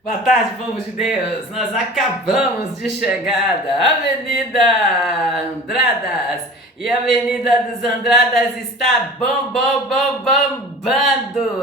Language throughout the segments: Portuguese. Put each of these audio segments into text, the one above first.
Boa tarde, povo de Deus. Nós acabamos de chegar da Avenida Andradas e a Avenida dos Andradas está bombando.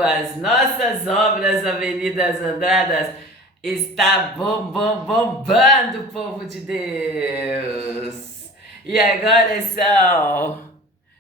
As nossas obras, Avenidas Andradas, está bombando, povo de Deus. E agora são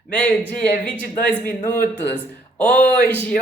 meio-dia, 22 minutos. Hoje,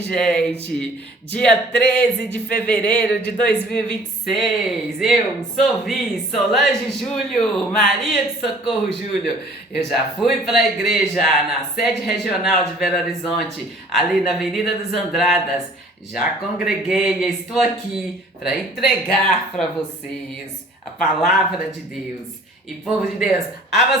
gente, dia 13 de fevereiro de 2026. Eu sou Solange Júlio, Maria de Socorro Júlio. Eu já fui para a igreja na sede regional de Belo Horizonte, ali na Avenida dos Andradas. Já congreguei e estou aqui para entregar para vocês a palavra de Deus. E povo de Deus, abra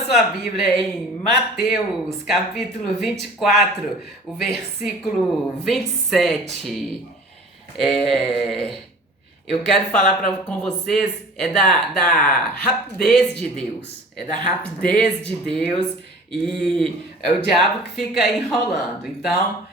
sua Bíblia em Mateus, capítulo 24, o versículo 27. Eu quero falar com vocês da rapidez de Deus. É da rapidez de Deus e é o diabo que fica enrolando. Então,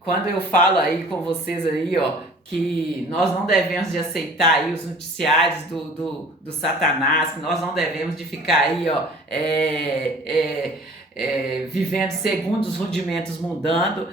quando eu falo aí com vocês aí, que nós não devemos de aceitar aí os noticiários do Satanás, que nós não devemos de ficar aí, vivendo segundo os rudimentos mundando,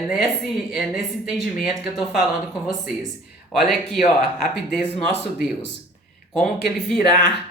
nesse entendimento que eu estou falando com vocês. Olha aqui, rapidez do nosso Deus, como que ele virá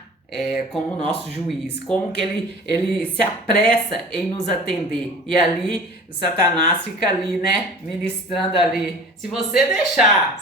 como nosso juiz, como que ele se apressa em nos atender. E ali, o Satanás fica ali, né, ministrando ali. Se você deixar,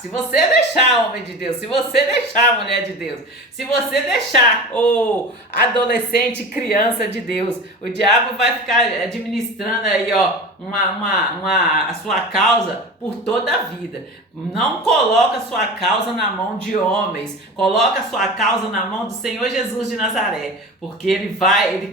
homem de Deus, se você deixar, mulher de Deus, se você deixar o adolescente, criança de Deus, o diabo vai ficar administrando aí, a sua causa por toda a vida. Não coloca a sua causa na mão de homens, coloca a sua causa na mão do Senhor Jesus de Nazaré, porque ele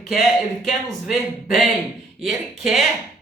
quer nos ver bem, e ele quer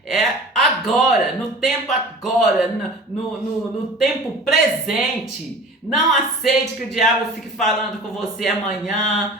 agora, no tempo agora, no tempo presente. Não aceite que o diabo fique falando com você amanhã,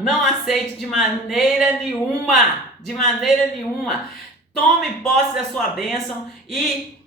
não aceite de maneira nenhuma, Tome posse da sua bênção e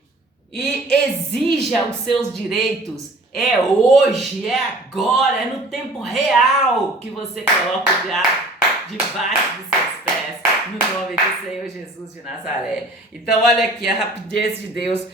exija os seus direitos. É hoje, é agora, é no tempo real que você coloca o diabo debaixo dos seus pés, no nome do Senhor Jesus de Nazaré. Então olha aqui a rapidez de Deus,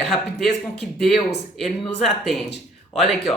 a rapidez com que Deus ele nos atende. Olha aqui,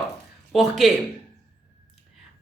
porque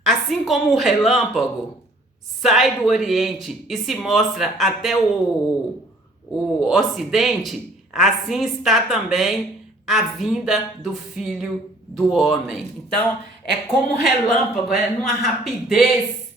assim como o relâmpago sai do Oriente e se mostra até o Ocidente, assim está também a vinda do Filho do Homem. Então, é como um relâmpago, é na rapidez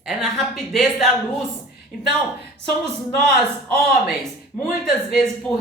da luz. Então, somos nós, homens, muitas vezes por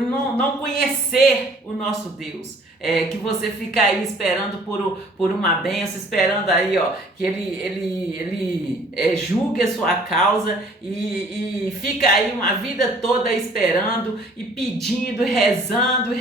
não conhecer o nosso Deus, que você fica aí esperando por uma bênção, esperando aí, que ele julgue a sua causa e fica aí uma vida toda esperando e pedindo, rezando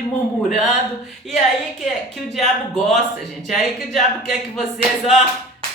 e murmurando. E aí que o diabo gosta, gente. É aí que o diabo quer que vocês,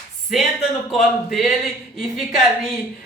senta no colo dele e fica ali,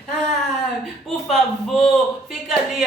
por favor, fica ali,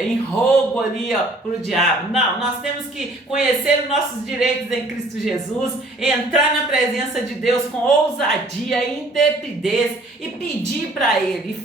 em rogo ali, pro diabo. Não, nós temos que conhecer os nossos direitos em Cristo Jesus, entrar na presença de Deus com ousadia e intrepidez e pedir para ele,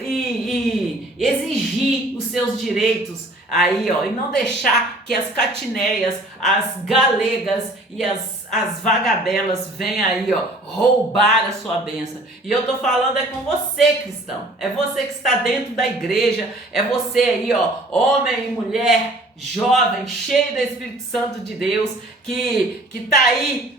e exigir os seus direitos aí, e não deixar que as catineias, as galegas e as vagabelas venham aí, roubar a sua bênção. E eu tô falando com você, cristão. É você que está dentro da igreja, é você aí, homem e mulher, jovem, cheio do Espírito Santo de Deus, que tá aí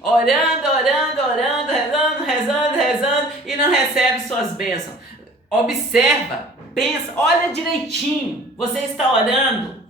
orando, rezando e não recebe suas bênçãos. Observa, pensa, olha direitinho. Você está orando?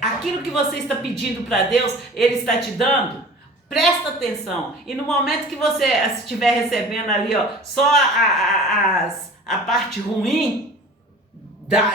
Aquilo que você está pedindo para Deus, Ele está te dando? Presta atenção. E no momento que você estiver recebendo ali, só a parte ruim,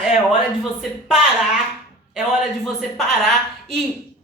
é hora de você parar. É hora de você parar e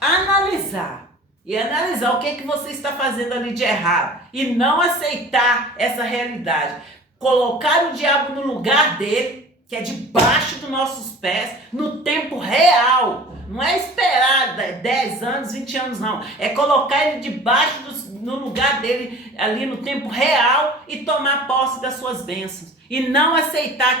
analisar. E analisar o que você está fazendo ali de errado. E não aceitar essa realidade. Colocar o diabo no lugar dele que é debaixo dos nossos pés, no tempo real. Não é esperar 10 anos, 20 anos, não. É colocar ele debaixo no lugar dele, ali no tempo real, e tomar posse das suas bênçãos. E não aceitar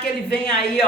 que ele venha aí,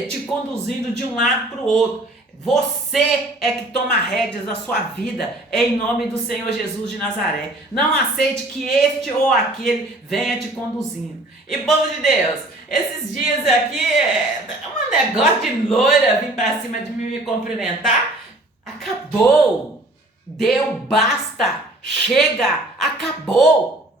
te conduzindo de um lado para o outro. Você é que toma rédeas da sua vida, em nome do Senhor Jesus de Nazaré. Não aceite que este ou aquele venha te conduzindo. E povo de Deus, esses dias aqui é um negócio de loira vir para cima de mim me cumprimentar. Acabou. Deu, basta. Chega. Acabou.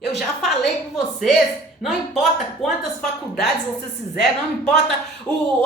Eu já falei com vocês. Não importa quantas faculdades você fizer, não importa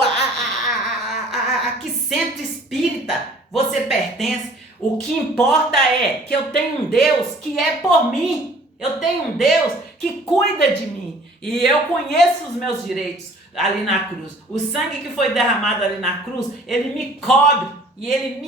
a que centro espírita você pertence. O que importa é que eu tenho um Deus que é por mim. Eu tenho um Deus que cuida de mim. E eu conheço os meus direitos ali na cruz. O sangue que foi derramado ali na cruz, ele me cobre. E ele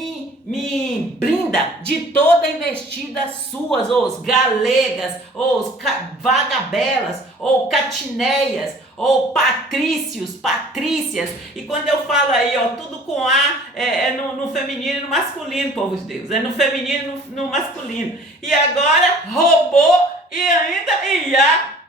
me blinda de toda investida suas, ou os galegas, ou os vagabelas, ou catineias, ou patrícios, patrícias. E quando eu falo aí, tudo com A, é no feminino e no masculino, povo de Deus. É no feminino e no masculino. E agora, robô e ainda IA.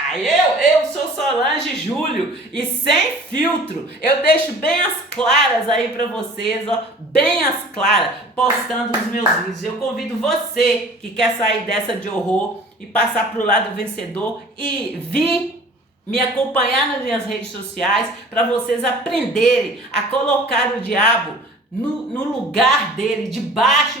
Eu sou Solange Júlio e sem filtro, eu deixo bem as claras aí para vocês, bem as claras, postando os meus vídeos. Eu convido você que quer sair dessa de horror e passar para o lado vencedor e vir me acompanhar nas minhas redes sociais para vocês aprenderem a colocar o diabo no lugar dele, debaixo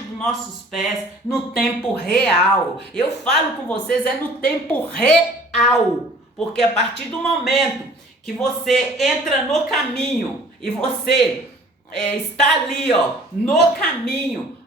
dos nossos pés, no tempo real. Eu falo com vocês, é no tempo real, porque a partir do momento que você entra no caminho e você está ali, no caminho,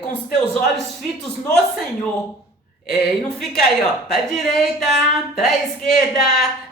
com os teus olhos fitos no Senhor, e não fica aí, para direita, para esquerda,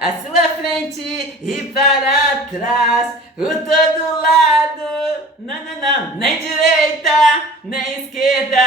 à sua frente e para trás, por todo lado, não, nem direita, nem esquerda,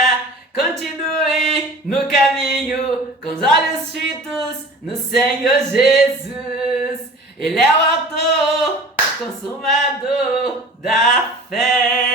continue no caminho, com os olhos fitos no Senhor Jesus. Ele é o autor, consumador da fé.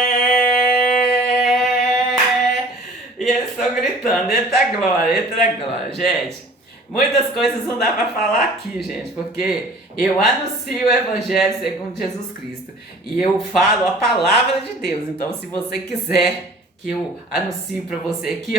E eles estão gritando, eita glória, gente. Muitas coisas não dá para falar aqui, gente, porque eu anuncio o Evangelho segundo Jesus Cristo. E eu falo a palavra de Deus. Então, se você quiser que eu anuncie para você aqui,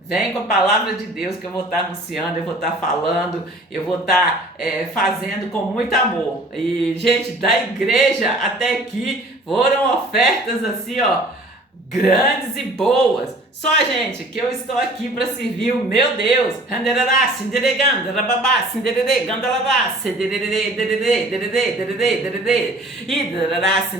vem com a palavra de Deus que eu vou estar anunciando, eu vou estar falando, eu vou estar fazendo com muito amor. E, gente, da igreja até aqui foram ofertas assim, grandes e boas. Só, gente, que eu estou aqui para servir o meu Deus.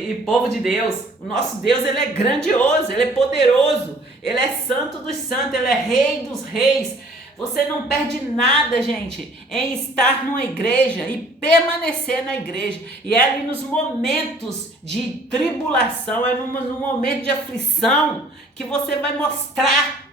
E povo de Deus, o nosso Deus, ele é grandioso, ele é poderoso, ele é santo dos santos, ele é rei dos reis. Você não perde nada, gente, em estar numa igreja e permanecer na igreja. E é ali nos momentos de tribulação, é no momento de aflição que você vai mostrar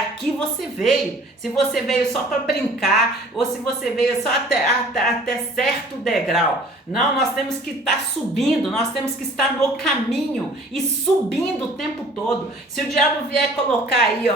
aqui você veio. Se você veio só para brincar ou se você veio só até certo degrau. Não, nós temos que estar subindo, nós temos que estar no caminho e subindo o tempo todo. Se o diabo vier colocar aí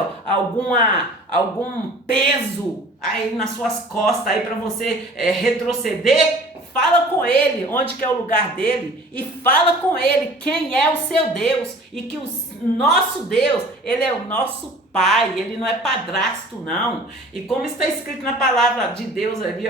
algum peso aí nas suas costas aí para você retroceder, fala com ele onde que é o lugar dele e fala com ele quem é o seu Deus e que o nosso Deus, ele é o nosso Pai, ele não é padrasto não. E como está escrito na palavra de Deus ali,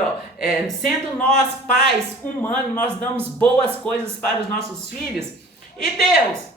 sendo nós pais humanos, nós damos boas coisas para os nossos filhos. E Deus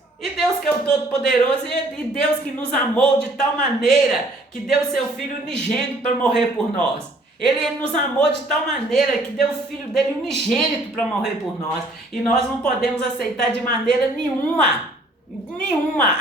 que é o Todo-Poderoso, e Deus que nos amou de tal maneira que deu seu Filho unigênito para morrer por nós. Ele nos amou de tal maneira que deu o Filho dele unigênito para morrer por nós. E nós não podemos aceitar de maneira nenhuma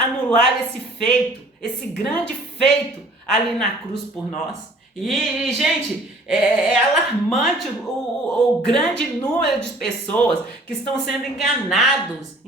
anular esse feito, esse grande feito ali na cruz por nós. E gente, é alarmante o grande número de pessoas que estão sendo enganados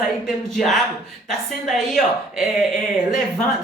aí pelo diabo. Está sendo aí,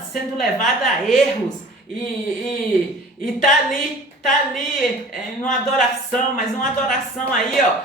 sendo levado a erros e tá ali numa adoração, mas uma adoração aí, ó,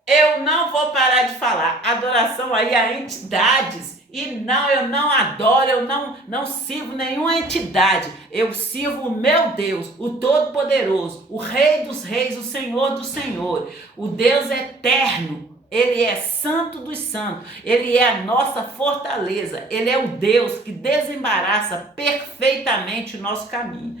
eu não vou parar de falar, adoração aí a entidades. E não, eu não adoro, eu não sirvo nenhuma entidade. Eu sirvo o meu Deus, o Todo-Poderoso, o Rei dos Reis, o Senhor dos Senhores, o Deus eterno. Ele é santo dos santos, ele é a nossa fortaleza, ele é o Deus que desembaraça perfeitamente o nosso caminho.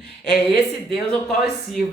É esse Deus ao qual eu sirvo,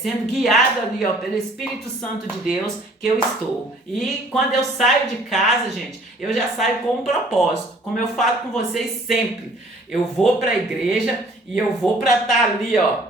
sendo guiado ali, ó, pelo Espírito Santo de Deus que eu estou. E quando eu saio de casa, gente, eu já saio com um propósito, como eu falo com vocês sempre. Eu vou para a igreja e eu vou para estar ali, ó,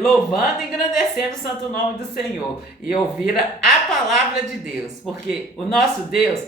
louvando e engrandecendo o santo nome do Senhor e ouvir a palavra de Deus, porque o nosso Deus,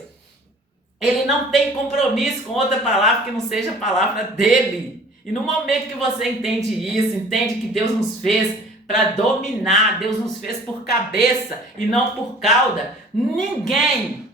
ele não tem compromisso com outra palavra que não seja a palavra dele. E no momento que você entende isso, entende que Deus nos fez para dominar, Deus nos fez por cabeça e não por cauda, ninguém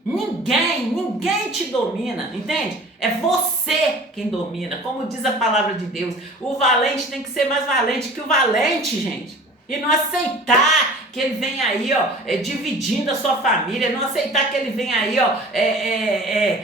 te domina, entende? É você quem domina, como diz a palavra de Deus. O valente tem que ser mais valente que o valente, gente. E não aceitar que ele vem aí, ó, dividindo a sua família, não aceitar que ele vem aí, ó,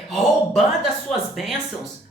roubando as suas bênçãos,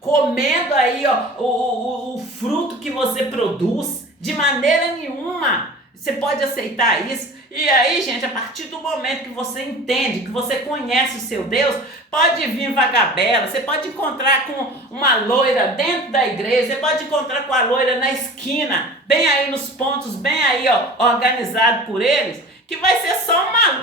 comendo aí, ó, o fruto que você produz, de maneira nenhuma. Você pode aceitar isso? E aí, gente, a partir do momento que você entende, que você conhece o seu Deus, pode vir vagabela, você pode encontrar com uma loira dentro da igreja, você pode encontrar com a loira na esquina, bem aí nos pontos, bem aí, ó, organizado por eles, que vai ser só uma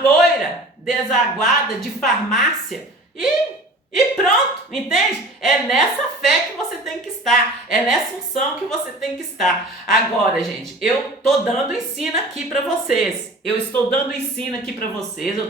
loira desaguada de farmácia e pronto, entende? É nessa fé que você tem que estar, é nessa unção que você tem que estar. Agora, gente, eu tô dando ensino aqui para vocês, eu estou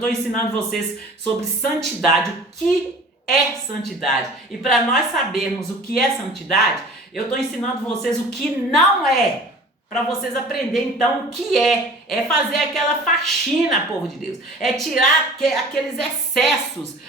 ensinando vocês sobre santidade, o que é santidade. E para nós sabermos o que é santidade, eu estou ensinando vocês o que não é, para vocês aprenderem então o que é fazer aquela faxina, povo de Deus, é tirar aqueles excessos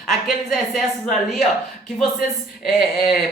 ali, ó, que vocês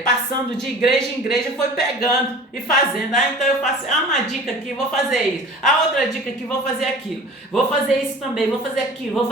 passando de igreja em igreja foi pegando e fazendo. Então eu faço uma dica aqui, vou fazer isso, a outra dica aqui, vou fazer aquilo, vou fazer isso também, vou fazer aquilo,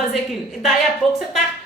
e daí a pouco você tá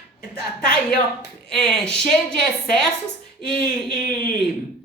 aí, ó, cheio de excessos e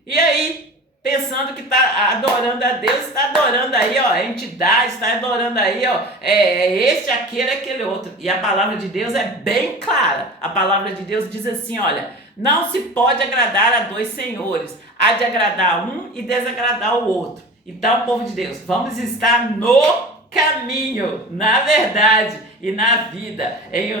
aí pensando que está adorando a Deus, está adorando aí, ó, a entidade, está adorando aí, ó, esse, aquele outro. E a palavra de Deus é bem clara. A palavra de Deus diz assim, olha, não se pode agradar a dois senhores. Há de agradar um e desagradar o outro. Então, povo de Deus, vamos estar no caminho, na verdade e na vida, em o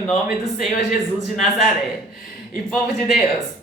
nome do Senhor Jesus de Nazaré. E povo de Deus,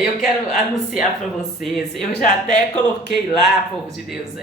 eu quero anunciar para vocês, eu já até coloquei lá, povo de Deus,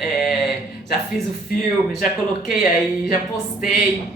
já fiz o filme, já coloquei aí, já postei,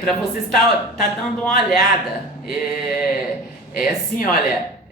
para vocês tá dando uma olhada, assim, olha,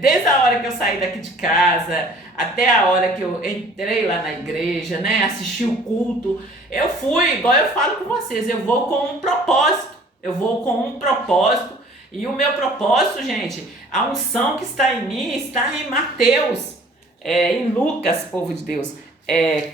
desde a hora que eu saí daqui de casa, até a hora que eu entrei lá na igreja, né, assisti o culto, eu fui, igual eu falo com vocês, eu vou com um propósito, e o meu propósito, gente, a unção que está em mim está em Mateus, em Lucas, povo de Deus,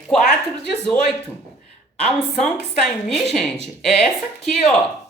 4:18. A unção que está em mim, gente, é essa aqui, ó.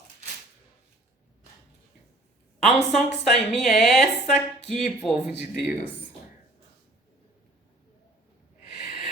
A unção que está em mim é essa aqui, povo de Deus.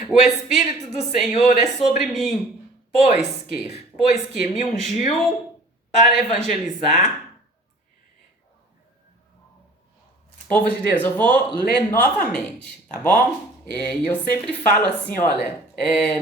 O Espírito do Senhor é sobre mim, pois que me ungiu para evangelizar. Povo de Deus, eu vou ler novamente, tá bom? E eu sempre falo assim, olha,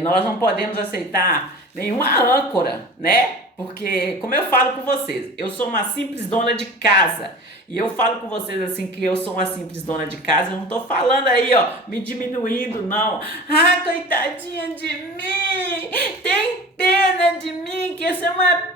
nós não podemos aceitar nenhuma âncora, né? Porque, como eu falo com vocês, eu sou uma simples dona de casa. E eu falo com vocês assim que eu sou uma simples dona de casa. Eu não tô falando aí, ó, me diminuindo, não. Ah, coitadinha de mim! Tem pena de mim, que eu sou uma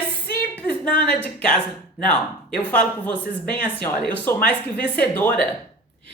simples dona de casa. Não, eu falo com vocês bem assim, olha, eu sou mais que vencedora.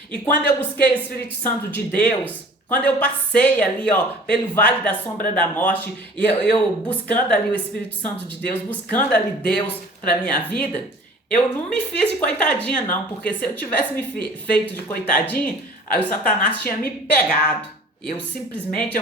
E quando eu busquei o Espírito Santo de Deus, quando eu passei ali, ó, pelo vale da sombra da morte, e eu buscando ali o Espírito Santo de Deus, buscando ali Deus para minha vida, Eu não me fiz de coitadinha, não, porque se eu tivesse me feito de coitadinha, aí o Satanás tinha me pegado. Eu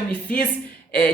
me fiz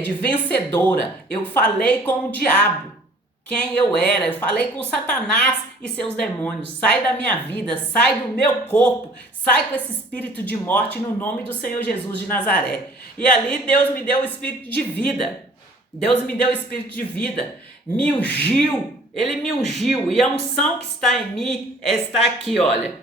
de vencedora. Eu falei com o diabo quem eu era, eu falei com o Satanás e seus demônios. Sai da minha vida, sai do meu corpo, sai com esse espírito de morte no nome do Senhor Jesus de Nazaré. E ali Deus me deu o espírito de vida. Deus me deu o espírito de vida, me ungiu, ele me ungiu, e a unção que está em mim está aqui, olha.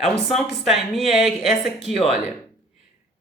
A unção que está em mim é essa aqui, olha.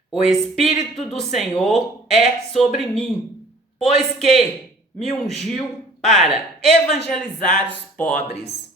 O Espírito do Senhor é sobre mim, pois que me ungiu para evangelizar os pobres.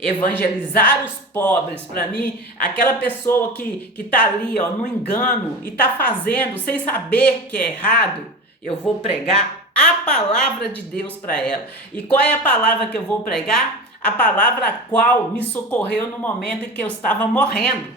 Evangelizar os pobres, para mim, aquela pessoa que tá ali, ó, no engano e tá fazendo sem saber que é errado, eu vou pregar a palavra de Deus para ela. E qual é a palavra que eu vou pregar? A palavra a qual me socorreu no momento em que eu estava morrendo.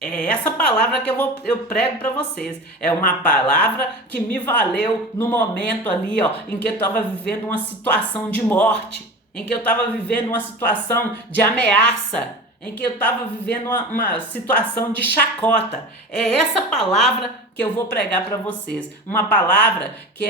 É essa palavra que eu prego para vocês. É uma palavra que me valeu no momento ali, ó, em que eu estava vivendo uma situação de morte, em que eu estava vivendo uma situação de ameaça, em que eu estava vivendo uma situação de chacota. É essa palavra que eu vou pregar para vocês. Uma palavra que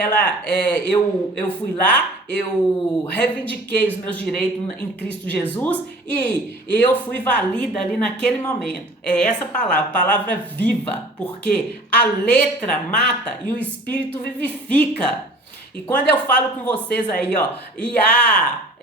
eu fui lá, eu reivindiquei os meus direitos em Cristo Jesus e eu fui valida ali naquele momento. É essa palavra viva, porque a letra mata e o espírito vivifica. E quando eu falo com vocês aí, ó, IA,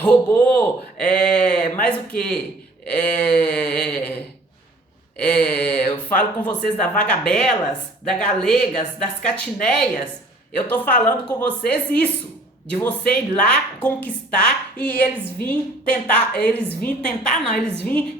robô, mais o que? Eu falo com vocês da Vagabelas, da Galegas, das Catineias. Eu tô falando com vocês isso, de você ir lá conquistar e eles vêm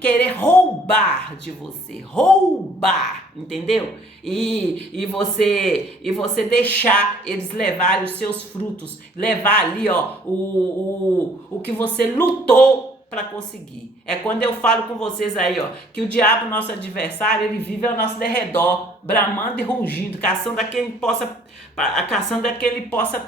querer roubar de você, roubar, entendeu? E você deixar eles levarem os seus frutos, levar ali, ó, o que você lutou para conseguir. É quando eu falo com vocês aí, ó, que o diabo, nosso adversário, ele vive ao nosso derredor, bramando e rugindo, caçando a quem ele possa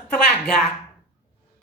tragar,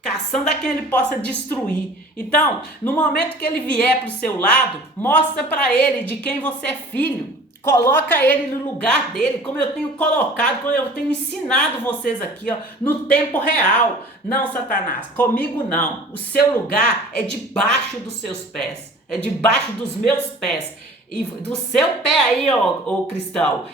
caçando a quem ele possa destruir. Então, no momento que ele vier para o seu lado, mostra para ele de quem você é filho. Coloca ele no lugar dele, como eu tenho colocado, como eu tenho ensinado vocês aqui, ó, no tempo real. Não, Satanás, comigo não. O seu lugar é debaixo dos seus pés, é debaixo dos meus pés. E do seu pé aí, ó cristão,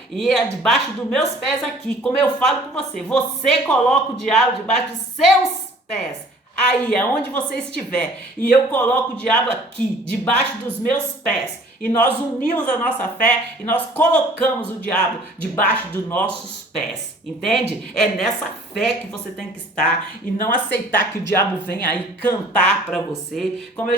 e é debaixo dos meus pés aqui, como eu falo com você. Você coloca o diabo debaixo dos seus pés. Aí, aonde você estiver, e eu coloco o diabo aqui, debaixo dos meus pés, e nós unimos a nossa fé e nós colocamos o diabo debaixo dos nossos pés, entende? É nessa fé que você tem que estar e não aceitar que o diabo venha aí cantar para você, como eu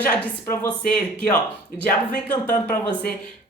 já disse para você aqui, ó, o diabo vem cantando para você,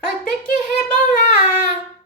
vai ter que rebolar,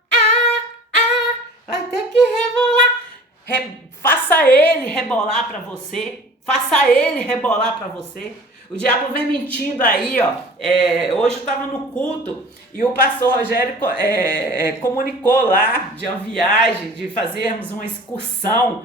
vai ter que rebolar. Faça ele rebolar para você. Faça ele rebolar para você. O diabo vem mentindo aí, ó. Hoje eu estava no culto e o pastor Rogério comunicou lá de uma viagem, de fazermos uma excursão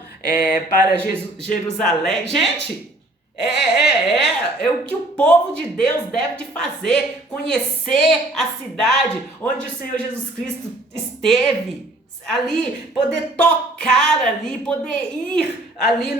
para Jerusalém. Gente, é o que o povo de Deus deve de fazer. Conhecer a cidade onde o Senhor Jesus Cristo esteve. Ali, poder tocar ali, poder ir ali,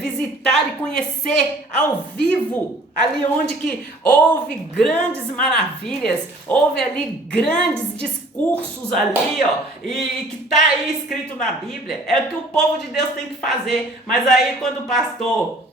visitar e conhecer ao vivo, ali onde que houve grandes maravilhas, houve ali grandes discursos ali, ó, e que tá aí escrito na Bíblia. É o que o povo de Deus tem que fazer. Mas aí quando o pastor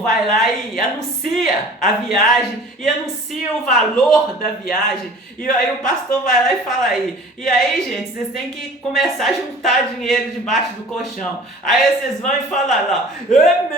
vai lá e anuncia a viagem, e anuncia o valor da viagem, e aí o pastor vai lá e fala aí, e aí, gente, vocês têm que começar a juntar dinheiro debaixo do colchão. Aí vocês vão e falam lá, é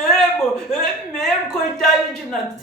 mesmo, coitado de nada.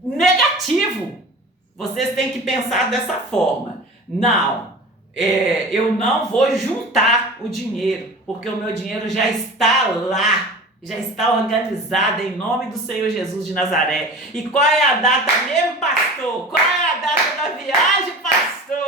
Negativo. Vocês têm que pensar dessa forma. Não, eu não vou juntar o dinheiro, porque o meu dinheiro já está lá. Já está organizada em nome do Senhor Jesus de Nazaré. E qual é a data mesmo, pastor? Qual é a data da viagem, pastor?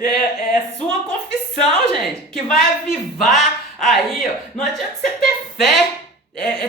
É sua confissão. convicção, gente, que vai avivar aí, ó. Não adianta você ter fé.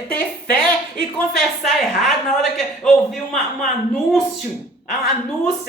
Ter fé e confessar errado na hora que ouvir um anúncio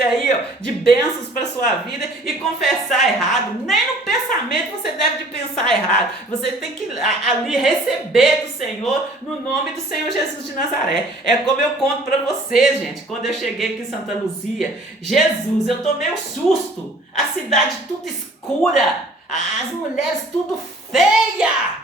aí, ó, de bênçãos para sua vida e confessar errado. Nem no pensamento você deve de pensar errado. Você tem que ali receber do Senhor no nome do Senhor Jesus de Nazaré. É como eu conto para vocês, gente, quando eu cheguei aqui em Santa Luzia, Jesus, eu tomei um susto. A cidade tudo escura, as mulheres tudo feia.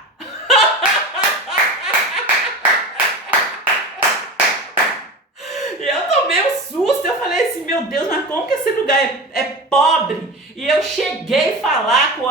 Eu falei assim, meu Deus, mas como que esse lugar é pobre? E eu cheguei a falar com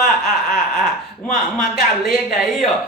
uma galega aí, ó,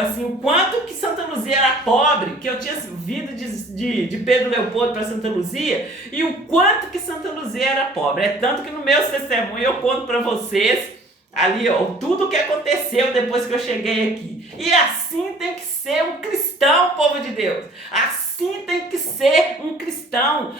assim, o quanto que Santa Luzia era pobre, que eu tinha vindo de Pedro Leopoldo para Santa Luzia, e o quanto que Santa Luzia era pobre. É tanto que no meu testemunho eu conto para vocês ali, ó, tudo o que aconteceu depois que eu cheguei aqui. E assim tem que ser um cristão, povo de Deus. Assim tem que ser um cristão.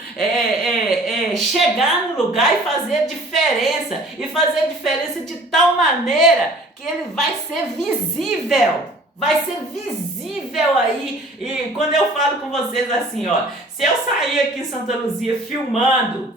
Chegar no lugar e fazer diferença. E fazer diferença de tal maneira que ele vai ser visível. Vai ser visível aí. E quando eu falo com vocês assim, ó, se eu sair aqui em Santa Luzia filmando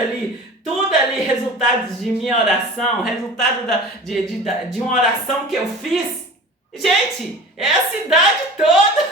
ali, tudo ali, resultados de minha oração, resultado de uma oração que eu fiz, gente, é a cidade toda.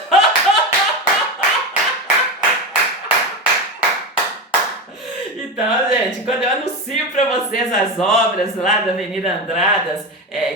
Então, gente, quando eu anuncio para vocês as obras lá da Avenida Andradas,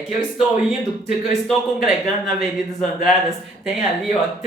que eu estou indo, que eu estou congregando na Avenida Andradas, tem ali, ó,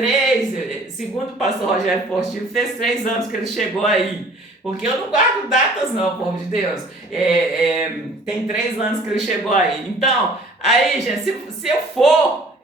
segundo o pastor Rogério Portillo, fez 3 anos que ele chegou aí. Porque eu não guardo datas não, povo de Deus. Tem 3 anos que ele chegou aí. Então, aí, gente, se eu for...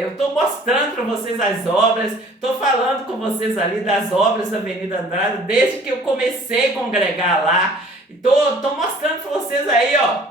eu estou mostrando para vocês as obras, estou falando com vocês ali das obras da Avenida Andrade, desde que eu comecei a congregar lá. Estou mostrando para vocês aí, ó,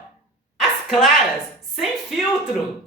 as claras, sem filtro,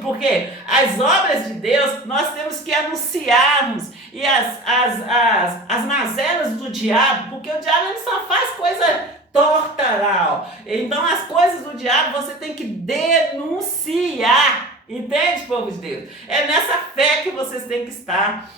porque as obras de Deus nós temos que anunciarmos, e as mazelas do diabo, porque o diabo ele só faz coisa torta lá, ó. Então as coisas do diabo você tem que denunciar. Entende, povo de Deus? É nessa fé que vocês têm que estar.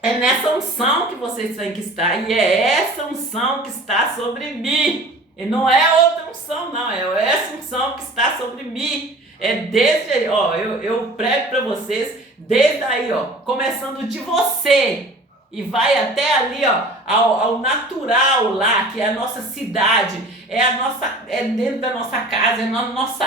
É nessa unção que vocês têm que estar. E é essa unção que está sobre mim. E não é outra unção, não. É essa unção que está sobre mim. É desde aí, ó. Eu prego para vocês, desde aí, ó. Começando de você. E vai até ali, ó, ao natural lá, que é a nossa cidade, é dentro da nossa casa, é na nossa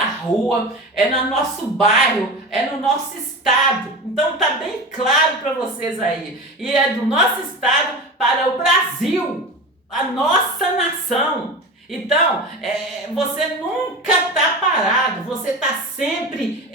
rua, é no nosso bairro, é no nosso estado. Então tá bem claro para vocês aí. E é do nosso estado para o Brasil, a nossa nação. Então, você nunca está parado, você está sempre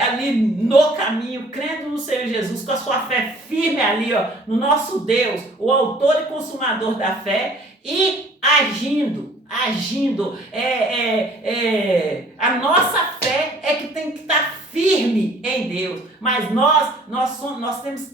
ali no caminho, crendo no Senhor Jesus, com a sua fé firme ali, ó, no nosso Deus, o autor e consumador da fé, e agindo. A nossa fé é que tem que estar firme em Deus, mas nós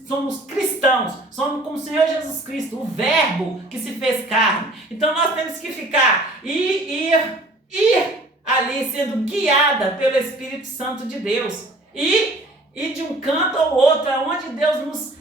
somos cristãos, somos como o Senhor Jesus Cristo, o verbo que se fez carne. Então nós temos que ficar ir ali sendo guiada pelo Espírito Santo de Deus, e de um canto ao outro, aonde Deus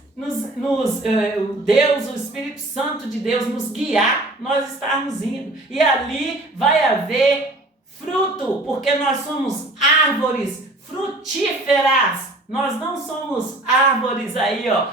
Deus, o Espírito Santo de Deus nos guiar, nós estarmos indo. E ali vai haver fruto, porque nós somos árvores frutíferas. Nós não somos árvores aí, ó,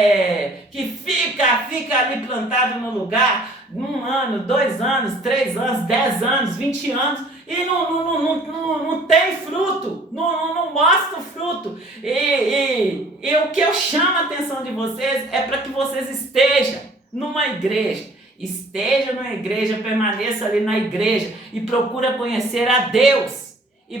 que fica ali plantado no lugar 1 ano, 2 anos, 3 anos, 10 anos, 20 anos, e não tem fruto, não mostra o fruto. E o que eu chamo a atenção de vocês é para que vocês estejam numa igreja. Esteja numa igreja, permaneça ali na igreja e procura conhecer a Deus. Aí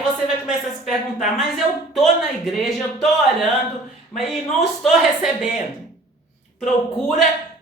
você vai começar a se perguntar, mas eu estou na igreja, eu estou orando, mas não estou recebendo. Procura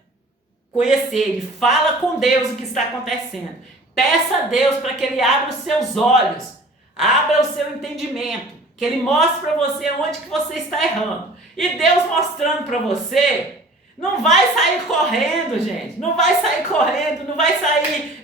conhecer Ele, fala com Deus o que está acontecendo. Peça a Deus para que Ele abra os seus olhos, abra o seu entendimento, que Ele mostre para você onde que você está errando. E Deus mostrando para você, Não vai sair correndo, gente. Não vai sair correndo, não vai sair,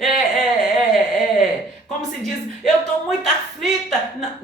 como se diz, eu estou muito aflita. Não.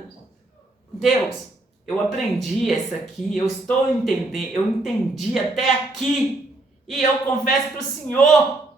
Deus, eu aprendi essa aqui, eu estou entendendo, eu entendi até aqui. E eu confesso para o Senhor,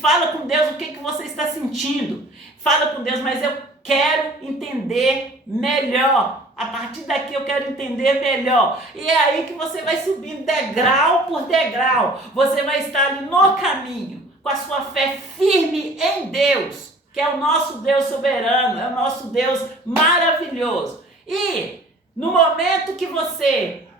fala com Deus o que você está sentindo. Fala com Deus, mas eu quero entender melhor. A partir daqui eu quero entender melhor. E é aí que você vai subindo degrau por degrau. Você vai estar ali no caminho, com a sua fé firme em Deus, que é o nosso Deus soberano, é o nosso Deus maravilhoso. E no momento que você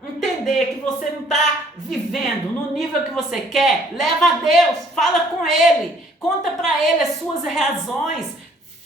entender que você não está vivendo no nível que você quer, leva a Deus, fala com Ele, conta para Ele as suas razões,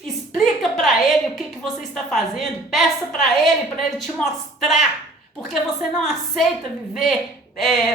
explica para Ele o que você está fazendo, peça para Ele te mostrar, porque você não aceita viver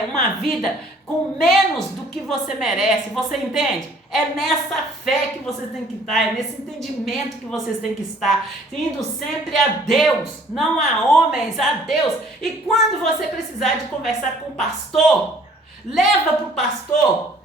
uma vida com menos do que você merece, você entende? É nessa fé que vocês têm que estar, é nesse entendimento que vocês têm que estar, indo sempre a Deus, não a homens, a Deus. E quando você precisar de conversar com o pastor, leva para o pastor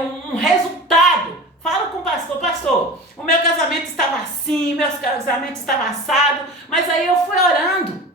um resultado. Fala com o pastor, pastor, o meu casamento estava assim, meu casamento estava assado, mas aí eu fui orando,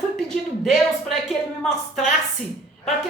fui pedindo a Deus para que Ele me mostrasse, o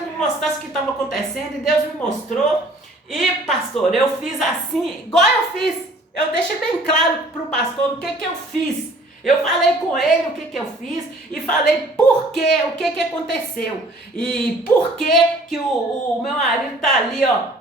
que estava acontecendo, e Deus me mostrou. E pastor, eu fiz assim, igual eu fiz, eu deixei bem claro para o pastor o que eu fiz. Eu falei com ele o que eu fiz e falei por quê, o que aconteceu. E por que o meu marido tá ali, ó,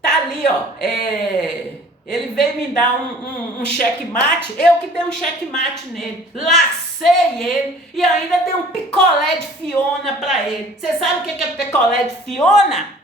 tá ali, ó, ele veio me dar um checkmate, eu que dei um checkmate nele, lacei ele e ainda dei um picolé de Fiona pra ele. Você sabe o que é picolé de Fiona?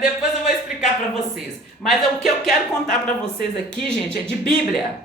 Depois eu vou explicar pra vocês, mas o que eu quero contar pra vocês aqui, gente, é de Bíblia.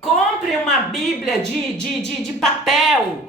Compre uma Bíblia de papel.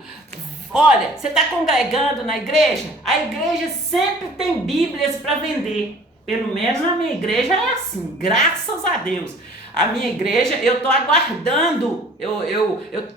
Olha, você está congregando na igreja? A igreja sempre tem Bíblias para vender. Pelo menos na minha igreja é assim, graças a Deus. A minha igreja, eu estou aguardando.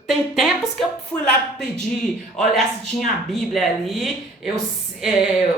Tem tempos que eu fui lá pedir, olhar se tinha a Bíblia ali,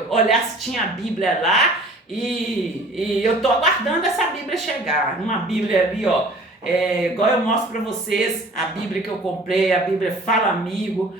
olhar se tinha a Bíblia lá, e eu estou aguardando essa Bíblia chegar. Uma Bíblia ali, ó. Igual eu mostro para vocês a Bíblia que eu comprei, a Bíblia Fala Amigo,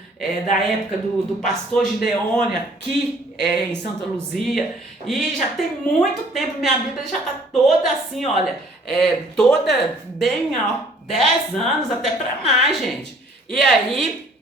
da época do pastor Gideone aqui em Santa Luzia, e já tem muito tempo, minha Bíblia já está toda assim, olha, toda bem, ó, 10 anos, até para mais, gente. E aí,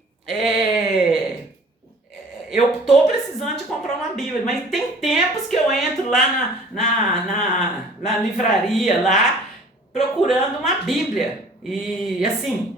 eu estou precisando de comprar uma Bíblia, mas tem tempos que eu entro lá na livraria, lá, procurando uma Bíblia. E assim,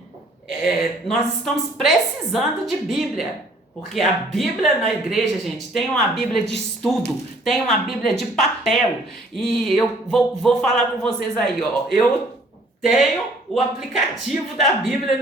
nós estamos precisando de Bíblia, porque a Bíblia na igreja, gente, tem uma Bíblia de estudo, tem uma Bíblia de papel, e eu vou falar com vocês aí, ó, eu tenho o aplicativo da Bíblia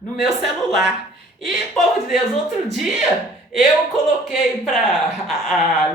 no meu celular. E, povo de Deus, outro dia eu coloquei para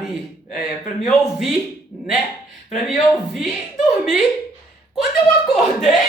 me ouvir, né? Para me ouvir e dormir. Quando eu acordei,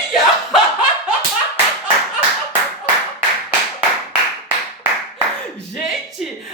gente,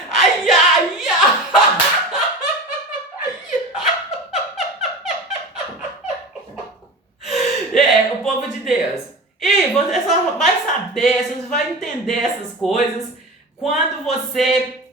o povo de Deus. E você só vai saber, você vai entender essas coisas quando você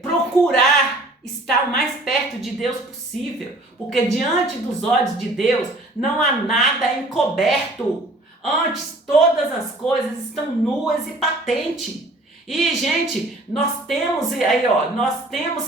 procurar estar o mais perto de Deus possível, porque diante dos olhos de Deus não há nada encoberto. Antes, todas as coisas estão nuas e patentes. E, gente, nós temos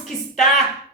que estar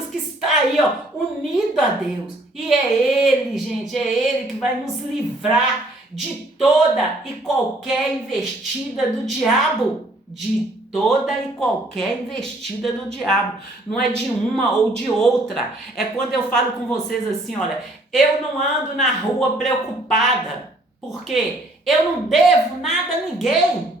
aí, ó, unido a Deus. E é Ele, gente, é Ele que vai nos livrar de toda e qualquer investida do diabo. De toda e qualquer investida do diabo. Não é de uma ou de outra. É quando eu falo com vocês assim, olha, eu não ando na rua preocupada, porque eu não devo nada a ninguém.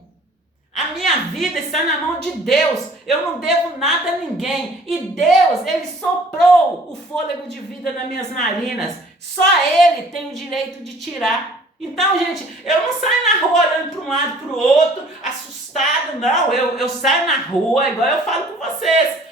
A minha vida está na mão de Deus. Eu não devo nada a ninguém. E Deus, Ele soprou o fôlego de vida nas minhas narinas. Só Ele tem o direito de tirar. Então, gente, eu não saio na rua olhando para um lado e para o outro, assustado, não. Eu saio na rua, igual eu falo com vocês.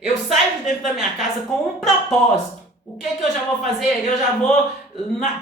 Eu saio de dentro da minha casa com um propósito. O que eu já vou fazer? Eu já vou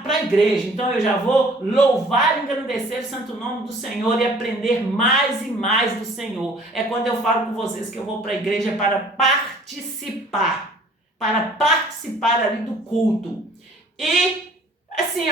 para a igreja. Então eu já vou louvar e engrandecer o santo nome do Senhor e aprender mais e mais do Senhor. É quando eu falo com vocês que eu vou para a igreja para participar ali do culto. E assim,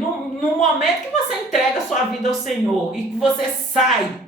no momento que você entrega a sua vida ao Senhor e que você sai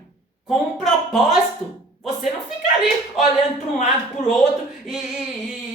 com um propósito, você não fica ali olhando para um lado, para o outro e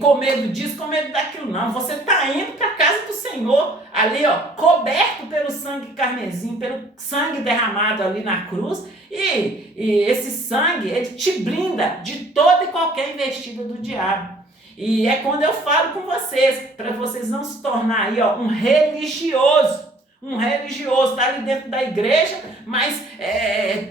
com medo disso, com medo daquilo, não. Você está indo para a casa do Senhor, ali, coberto pelo sangue carmesim, pelo sangue derramado ali na cruz. E esse sangue, ele te blinda de toda e qualquer investida do diabo. E é quando eu falo com vocês, para vocês não se tornar aí, um religioso. Um religioso está ali dentro da igreja, mas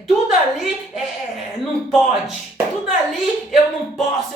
tudo ali não pode. Tudo ali eu não posso.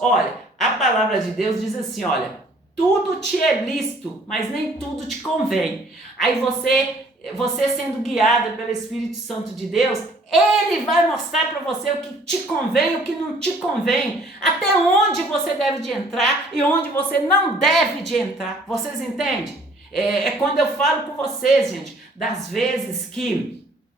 Olha, a palavra de Deus diz assim, olha, tudo te é lícito, mas nem tudo te convém. Aí você sendo guiada pelo Espírito Santo de Deus, Ele vai mostrar para você o que te convém e o que não te convém. Até onde você deve de entrar e onde você não deve de entrar. Vocês entendem? É quando eu falo com vocês, gente, das vezes que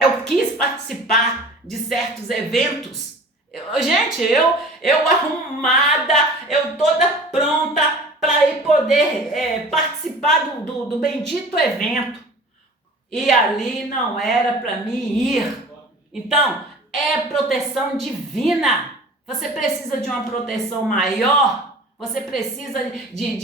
eu quis participar de certos eventos. Eu arrumada, eu toda pronta para ir poder participar do bendito evento. E ali não era para mim ir. Então, é proteção divina. Você precisa de uma proteção maior. Você precisa de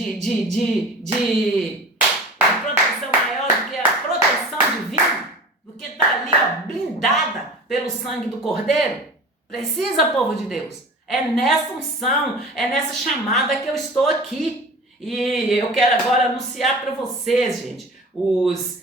proteção maior do que a proteção divina, do que está ali, blindada pelo sangue do Cordeiro. Precisa, povo de Deus. É nessa unção, é nessa chamada que eu estou aqui. E eu quero agora anunciar para vocês, gente, os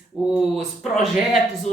projetos,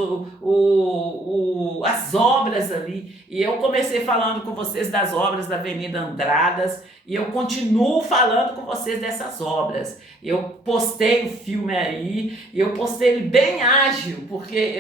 as obras ali. E eu comecei falando com vocês das obras da Avenida Andradas e eu continuo falando com vocês dessas obras. Eu postei o filme aí e eu postei ele bem ágil, porque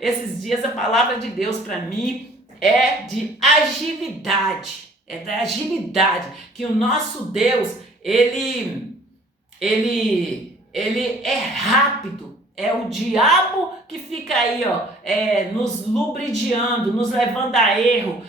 esses dias a palavra de Deus para mim é de agilidade. É da agilidade que o nosso Deus, ele é rápido. É o diabo que fica aí, nos lubridiando, nos levando a erro,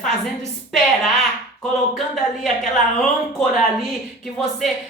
fazendo esperar, colocando ali aquela âncora ali que você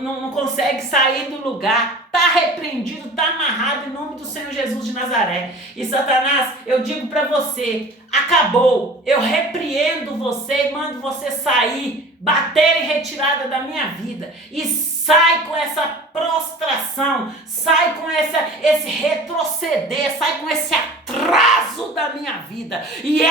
não consegue sair do lugar. Está repreendido, está amarrado em nome do Senhor Jesus de Nazaré. E Satanás, eu digo para você, acabou. Eu repreendo você e mando você sair, bater em retirada da minha vida. E sai com essa prostração, sai com esse retroceder, sai com esse atraso da minha vida. E é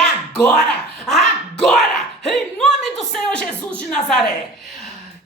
agora, em nome do Senhor Jesus de Nazaré.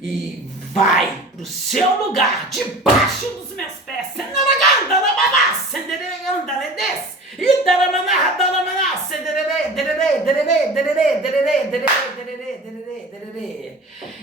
E vai pro seu lugar, debaixo dos meus pés.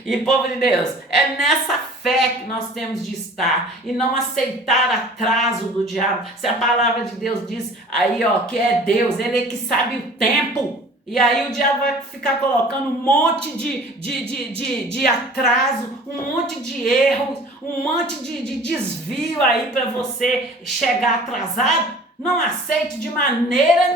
E povo de Deus, é nessa fé que nós temos de estar e não aceitar atraso do diabo. Se a palavra de Deus diz aí, que é Deus, Ele é que sabe o tempo. E aí o diabo vai ficar colocando um monte de atraso, um monte de erros, um monte de desvio aí para você chegar atrasado. Não aceite de maneira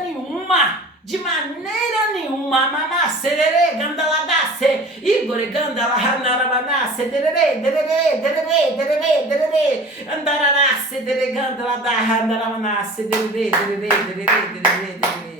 nenhuma. De maneira nenhuma. Mamá, serere, gandaladace, igore, gandala, hanarabanace, derere, derere, derere, derere, derere, andaranace, derere, gandalada, hanarabanace, derere, derere, derere, derere, derere.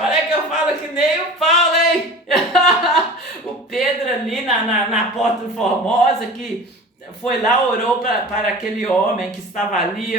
Olha que eu falo que nem o Paulo, hein? O Pedro ali na Porta do Formosa, que foi lá, orou para aquele homem que estava ali,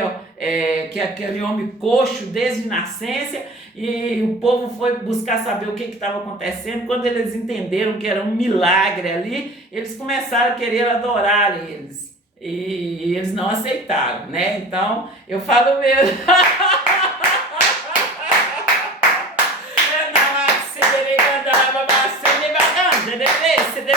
que é aquele homem coxo desde nascença, e o povo foi buscar saber o que estava acontecendo. Quando eles entenderam que era um milagre ali, eles começaram a querer adorar eles. E eles não aceitaram, né? Então, eu falo mesmo...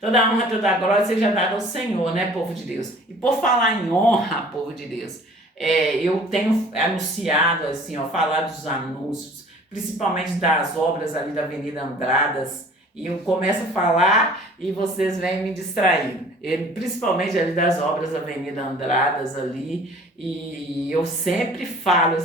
Toda honra, toda glória seja dada ao Senhor, né, povo de Deus? E por falar em honra, povo de Deus, eu tenho anunciado, assim, ó, falar dos anúncios, principalmente das obras ali da Avenida Andradas, e eu começo a falar e vocês vêm me distraindo. Principalmente ali das obras da Avenida Andradas ali, e eu sempre falo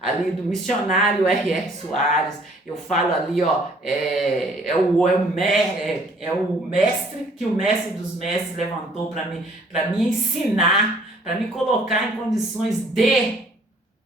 ali do missionário R.R. Soares, eu falo ali, ó, é o mestre que o mestre dos mestres levantou para me ensinar, para me colocar em condições de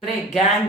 pregar,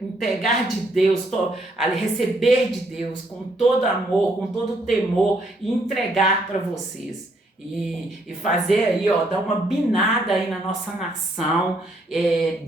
entregar de Deus, ali, receber de Deus com todo amor, com todo temor e entregar para vocês. E fazer aí, ó, dar uma binada aí na nossa nação,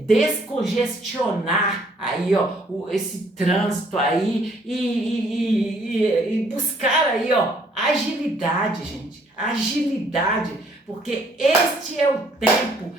descongestionar aí, ó, esse trânsito aí e buscar aí, ó, agilidade, gente, agilidade, porque este é o tempo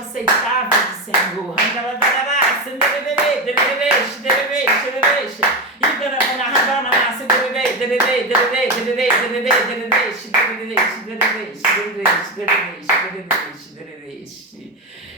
aceitável do Senhor.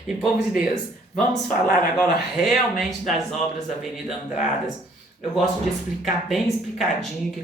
E povo de Deus, vamos falar agora realmente das obras da Avenida Andradas. Eu gosto de explicar bem explicadinho, que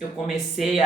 eu comecei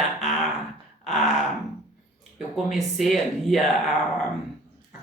ali a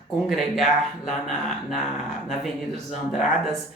congregar lá na Avenida dos Andradas,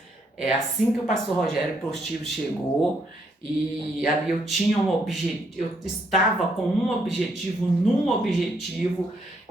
assim que o pastor Rogério Postivo chegou, e ali eu tinha um objetivo, eu estava com um objetivo,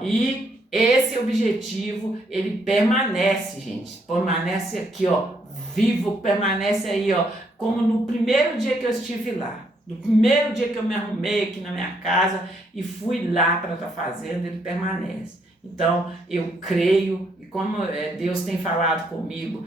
e esse objetivo, ele permanece, gente, permanece aqui, ó, vivo, permanece aí, ó, como no primeiro dia que eu estive lá. No primeiro dia que eu me arrumei aqui na minha casa e fui lá para estar fazendo, ele permanece. Então, eu creio, e como Deus tem falado comigo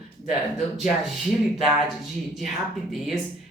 de agilidade, de rapidez,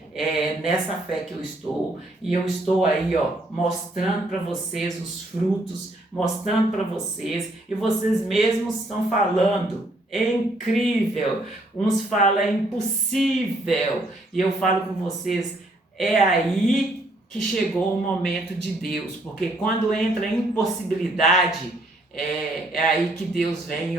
nessa fé que eu estou, e eu estou aí, ó, mostrando para vocês os frutos, mostrando para vocês, e vocês mesmos estão falando. É incrível, uns falam é impossível, e eu falo com vocês, é aí que chegou o momento de Deus, porque quando entra em impossibilidade, é aí que Deus vem e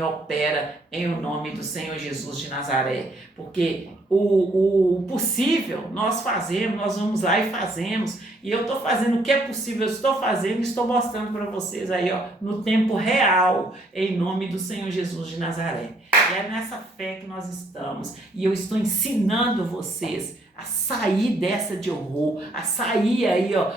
opera em o nome do Senhor Jesus de Nazaré, porque o possível nós fazemos, nós vamos lá e fazemos, e eu estou fazendo o que é possível, eu estou fazendo e estou mostrando para vocês aí, ó, no tempo real, em nome do Senhor Jesus de Nazaré. E é nessa fé que nós estamos, e eu estou ensinando vocês a sair dessa de horror, a sair aí, ó,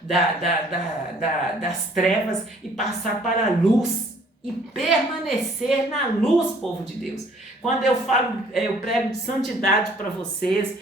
das trevas e passar para a luz e permanecer na luz, povo de Deus. Quando eu falo, eu prego de santidade para vocês,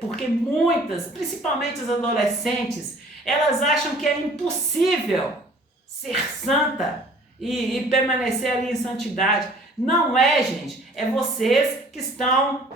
porque muitas, principalmente as adolescentes, elas acham que é impossível ser santa e permanecer ali em santidade. Não é, gente, é vocês que estão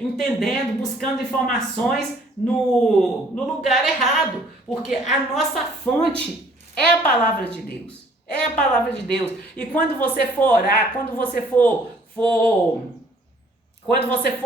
entendendo, buscando informações no lugar errado, porque a nossa fonte é a palavra de Deus, é a palavra de Deus. E quando você for orar, quando você for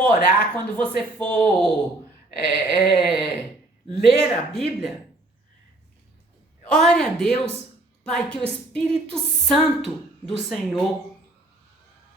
orar, quando você for ler a Bíblia, ore a Deus, Pai, que o Espírito Santo do Senhor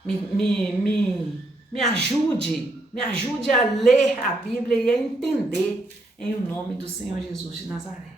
me ajude a ler a Bíblia e a entender em o nome do Senhor Jesus de Nazaré.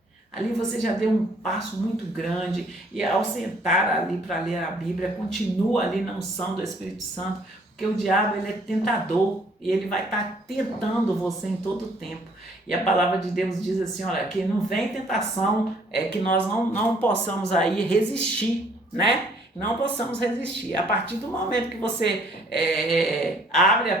Ali você já deu um passo muito grande, e ao sentar ali para ler a Bíblia, continua ali na unção do Espírito Santo, porque o diabo, ele é tentador, e ele vai estar tentando você em todo o tempo. E a palavra de Deus diz assim, olha, que não vem tentação, que nós não possamos aí resistir, né? não possamos resistir. A partir do momento que você abre a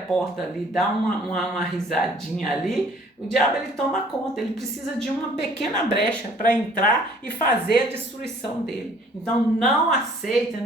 porta ali, dá uma risadinha ali, o diabo ele toma conta, ele precisa de uma pequena brecha para entrar e fazer a destruição dele. Então não aceita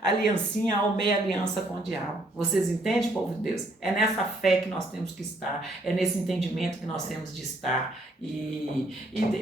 aliancinha ou meia aliança com o diabo. Vocês entendem, povo de Deus? É nessa fé que nós temos que estar, é nesse entendimento que nós temos de estar. E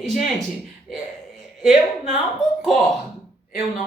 gente, eu não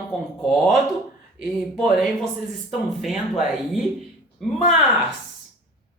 concordo, e porém vocês estão vendo aí, mas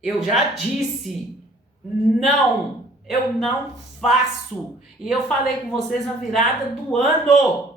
eu já disse, não, eu não faço. E eu falei com vocês na virada do ano.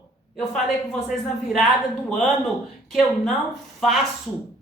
Que eu não faço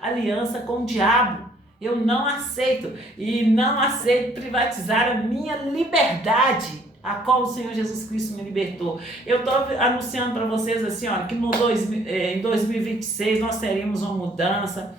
aliança com o diabo. Eu não aceito. E não aceito privatizar a minha liberdade, a qual o Senhor Jesus Cristo me libertou. Eu estou anunciando para vocês assim, ó, que em 2026 nós teremos uma mudança.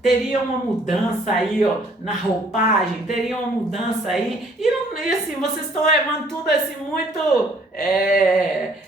Teria uma mudança aí, ó, na roupagem, teria uma mudança aí, e assim, vocês estão levando tudo assim muito,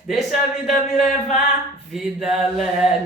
deixa a vida me levar,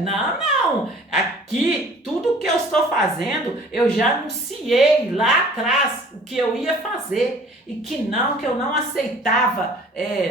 não, aqui, tudo que eu estou fazendo, eu já anunciei lá atrás o que eu ia fazer, e que eu não aceitava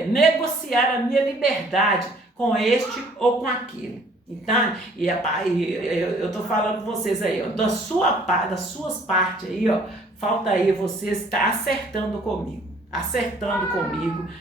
negociar a minha liberdade com este ou com aquele. Então, eu tô falando com vocês aí, ó, das suas partes aí, ó, falta aí você estar acertando comigo,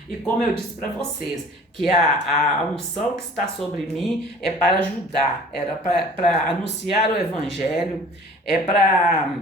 e como eu disse para vocês, que a unção que está sobre mim é para ajudar, era para anunciar o evangelho, é para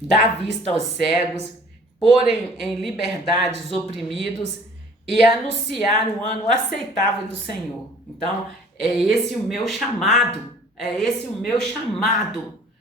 dar vista aos cegos, pôr em liberdade os oprimidos, e anunciar um ano aceitável do Senhor. Então, é esse o meu chamado,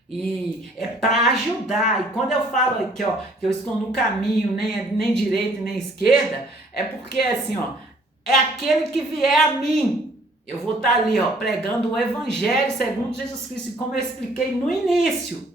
e é para ajudar. E quando eu falo aqui, ó, que eu estou no caminho, nem direita nem esquerda, é porque assim, ó, é aquele que vier a mim. Eu vou estar ali, ó, pregando o evangelho segundo Jesus Cristo, como eu expliquei no início.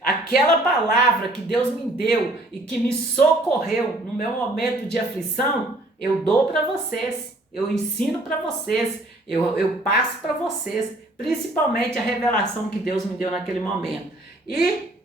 Aquela palavra que Deus me deu e que me socorreu no meu momento de aflição, eu dou para vocês, eu ensino para vocês, eu passo para vocês, principalmente a revelação que Deus me deu naquele momento. E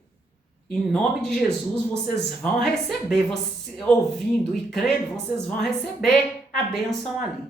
em nome de Jesus vocês vão receber, ouvindo e crendo, vocês vão receber a bênção ali.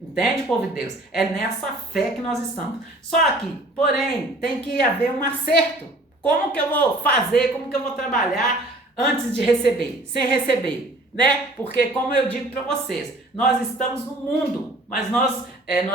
Entende, povo de Deus? É nessa fé que nós estamos. Só que, porém, tem que haver um acerto. Como que eu vou fazer, como que eu vou trabalhar antes de receber, sem receber, né? Porque, como eu digo para vocês, nós estamos no mundo, mas nós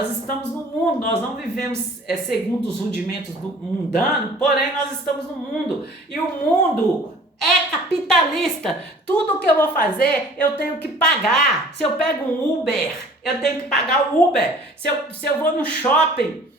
estamos no mundo, nós não vivemos segundo os rudimentos do mundano, porém nós estamos no mundo. E o mundo é capitalista. Tudo que eu vou fazer, eu tenho que pagar. Se eu pego um Uber, eu tenho que pagar o Uber. Se eu vou no shopping,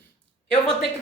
eu vou ter que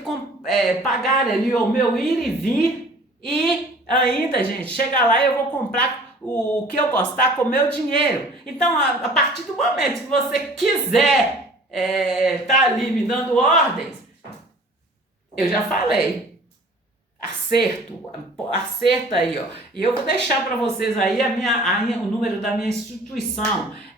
pagar ali o meu ir e vir. E ainda, gente, chega lá e eu vou comprar o que eu gostar com o meu dinheiro. Então, a partir do momento que você quiser tá ali me dando ordens, eu já falei. Acerta aí, ó. E eu vou deixar para vocês aí o número da minha instituição.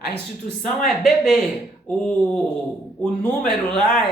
A instituição é BB. O número lá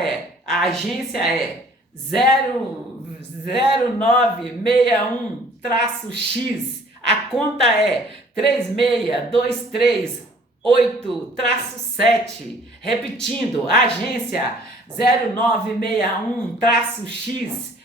a agência é 0961-X. A conta é 36238-7. Repetindo, a agência 0961-X,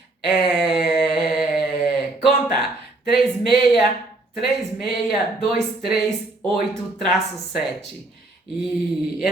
conta 36238-7. E é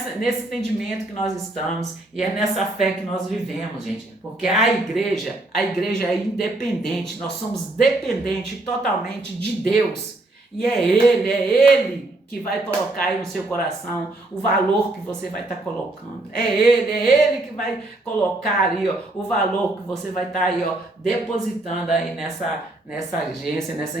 nesse entendimento que nós estamos, e é nessa fé que nós vivemos, gente. Porque a igreja é independente, nós somos dependentes totalmente de Deus. E é Ele que vai colocar aí no seu coração o valor que você vai estar colocando. É Ele que vai colocar aí, ó, o valor que você vai estar aí, ó, depositando aí nessa agência, nessa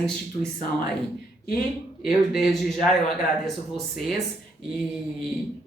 instituição aí. E eu, desde já, eu agradeço vocês e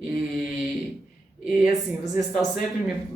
assim, vocês estão sempre me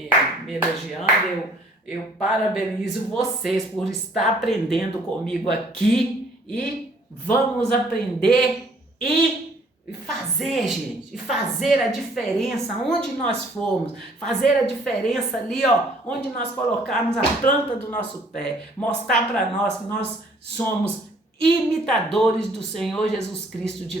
elogiando, eu parabenizo vocês por estar aprendendo comigo aqui e vamos aprender e fazer, gente, e fazer a diferença onde nós formos, fazer a diferença ali, ó, onde nós colocarmos a planta do nosso pé, mostrar para nós que nós somos imitadores do Senhor Jesus Cristo de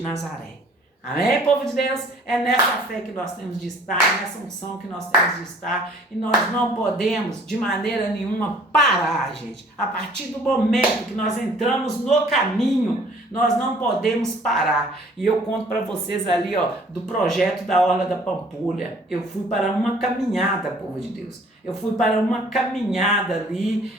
Nazaré. Amém, povo de Deus? É nessa fé que nós temos de estar, nessa unção que nós temos de estar, e nós não podemos de maneira nenhuma parar, gente. A partir do momento que nós entramos no caminho, nós não podemos parar. E eu conto para vocês ali, ó, do projeto da Orla da Pampulha. Eu fui para uma caminhada, povo de Deus. Eu fui para uma caminhada ali,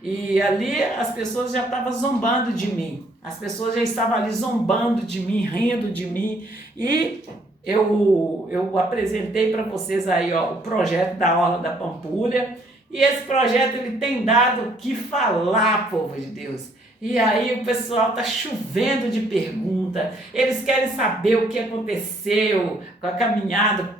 e ali as pessoas já estavam zombando de mim. As pessoas já estavam ali zombando de mim, rindo de mim, e eu apresentei para vocês aí, ó, o projeto da Orla da Pampulha, e esse projeto ele tem dado o que falar, povo de Deus. E aí o pessoal tá chovendo de pergunta, eles querem saber o que aconteceu com a caminhada,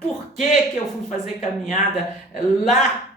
por que eu fui fazer caminhada lá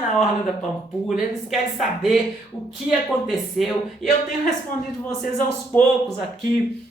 na Orla da Pampulha, eles querem saber o que aconteceu, e eu tenho respondido vocês aos poucos aqui,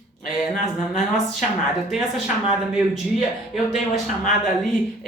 na nossa chamada. Eu tenho essa chamada meio-dia, eu tenho uma chamada ali,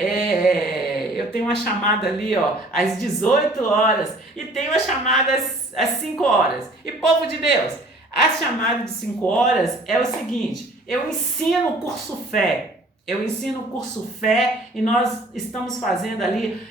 ó, às 18 horas, e tenho a chamada às 5 horas. E povo de Deus, a chamada de 5 horas é o seguinte: eu ensino o curso fé. Eu ensino o curso fé e nós estamos fazendo ali,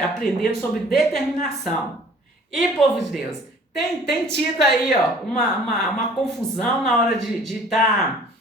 aprendendo sobre determinação. E povo de Deus, tem tido aí, ó, uma confusão na hora de estar,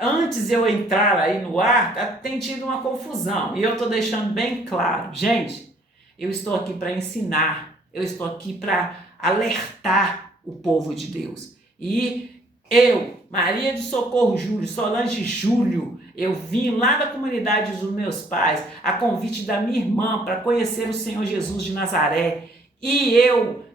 antes de eu entrar aí no ar, tem tido uma confusão. E eu estou deixando bem claro, gente, eu estou aqui para ensinar, eu estou aqui para alertar o povo de Deus. E eu, Maria de Socorro Júlio, Solange Júlio, eu vim lá da comunidade dos meus pais, a convite da minha irmã, para conhecer o Senhor Jesus de Nazaré. E eu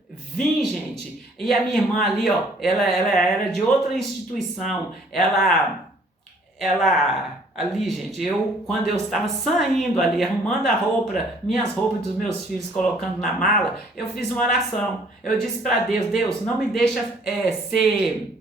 vim, gente, e a minha irmã ali, ó, ela era de outra instituição, ela ali, gente, quando eu estava saindo ali, arrumando a roupa, minhas roupas dos meus filhos, colocando na mala, eu fiz uma oração. Eu disse para Deus: Deus, não me deixa ser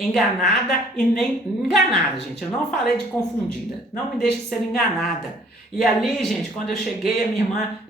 enganada e nem enganada, gente. Eu não falei de confundida. Não me deixe ser enganada. E ali, gente, quando eu cheguei, a minha irmã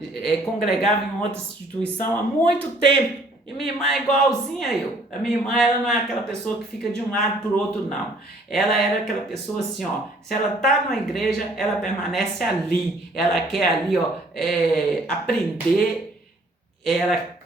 congregava em outra instituição há muito tempo. E minha irmã é igualzinha a eu. A minha irmã, ela não é aquela pessoa que fica de um lado para o outro, não. Ela era aquela pessoa assim, ó. Se ela tá numa igreja, ela permanece ali. Ela quer ali, ó, aprender. Ela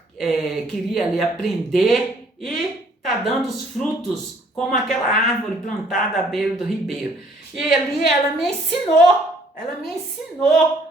queria ali aprender e tá dando os frutos como aquela árvore plantada à beira do ribeiro. E ali ela me ensinou,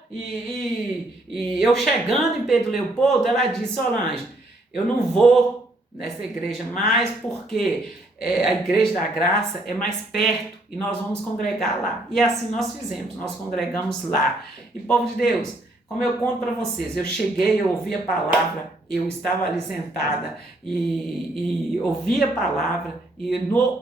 e eu chegando em Pedro Leopoldo, ela disse: Solange, eu não vou nessa igreja mais porque a Igreja da Graça é mais perto e nós vamos congregar lá. E assim nós fizemos, nós congregamos lá. E povo de Deus, como eu conto para vocês, eu cheguei, eu ouvi a palavra, eu estava ali sentada e ouvi a palavra, e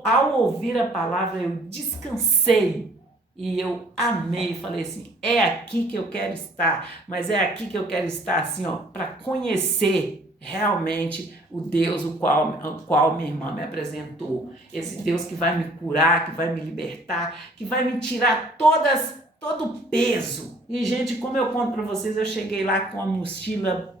ao ouvir a palavra eu descansei e eu amei, falei assim: é aqui que eu quero estar, mas é aqui que eu quero estar assim, ó, para conhecer realmente o Deus o qual minha irmã me apresentou, esse Deus que vai me curar, que vai me libertar, que vai me tirar todo o peso. E, gente, como eu conto para vocês, eu cheguei lá com uma mochila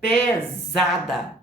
pesada.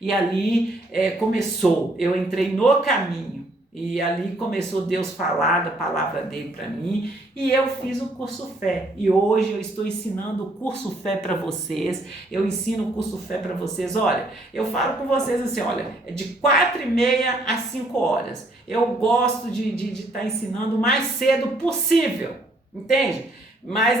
E ali começou, eu entrei no caminho. E ali começou Deus falar da palavra dele para mim. E eu fiz o curso fé. E hoje eu estou ensinando o curso fé para vocês. Eu ensino o curso fé para vocês. Olha, eu falo com vocês assim, olha, é de 4h30 às 5 horas. Eu gosto de estar ensinando o mais cedo possível. Entende? Mas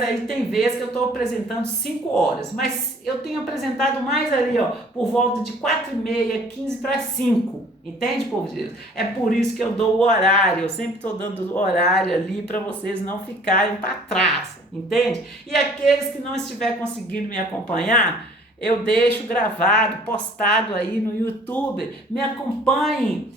aí tem vezes que eu estou apresentando 5 horas, mas eu tenho apresentado mais ali, ó, por volta de 4h30, 15 para 5, entende, povo de Deus? É por isso que eu dou o horário, eu sempre estou dando o horário ali para vocês não ficarem para trás, entende? E aqueles que não estiver conseguindo me acompanhar, eu deixo gravado, postado aí no YouTube. Me acompanhe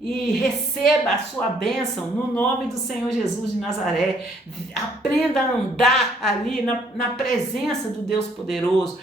e receba a sua bênção no nome do Senhor Jesus de Nazaré. Aprenda a andar ali na presença do Deus poderoso.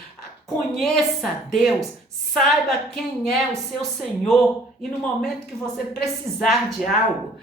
Conheça Deus, saiba quem é o seu Senhor, e no momento que você precisar de algo,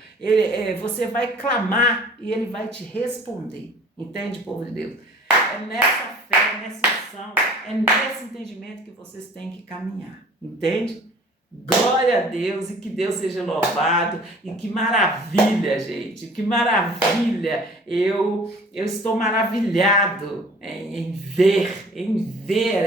você vai clamar e Ele vai te responder. Entende, povo de Deus? É nessa fé, nessa unção, é nesse entendimento que vocês têm que caminhar. Entende? Glória a Deus, e que Deus seja louvado, e que maravilha, gente, que maravilha, eu estou maravilhado em ver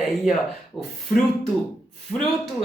aí, ó, o fruto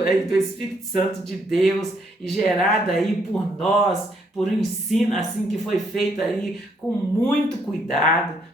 aí do Espírito Santo de Deus, e gerado aí por nós, por um ensino assim que foi feito aí com muito cuidado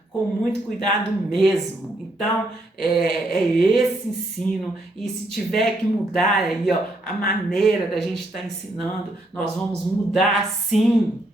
mesmo. Então, é esse ensino, e se tiver que mudar aí, ó, a maneira da gente estar ensinando, nós vamos mudar sim.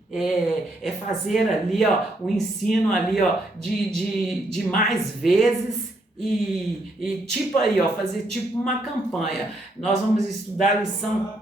Fazer ali, ó, o ensino ali, ó, de mais vezes, e tipo aí, ó, fazer tipo uma campanha. Nós vamos estudar lição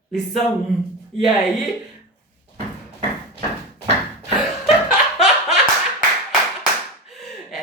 1. E aí,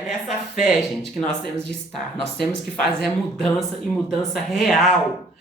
nessa fé, gente, que nós temos de estar. Nós temos que fazer a mudança, e mudança real,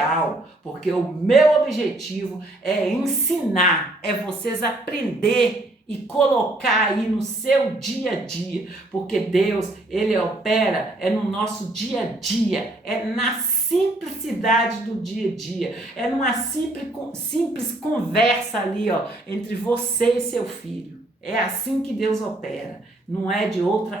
porque o meu objetivo é ensinar, é vocês aprender e colocar aí no seu dia a dia, porque Deus, Ele opera no nosso dia a dia, na simplicidade do dia a dia, numa simples conversa ali, ó, entre você e seu filho. É assim que Deus opera, não é de outra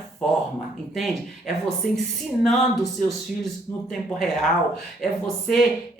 forma, entende? É você ensinando os seus filhos no tempo real, é você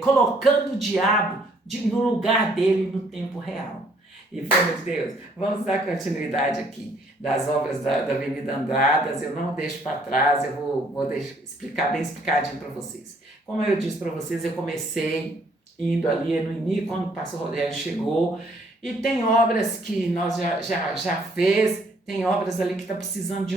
colocando o diabo no lugar dele no tempo real. E, povo de Deus, vamos dar continuidade aqui das obras da Avenida Andradas. Eu não deixo para trás, eu vou explicar bem explicadinho para vocês. Como eu disse para vocês, eu comecei indo ali no início, quando o pastor Rogério chegou, e tem obras que nós já fez, tem obras ali que está precisando de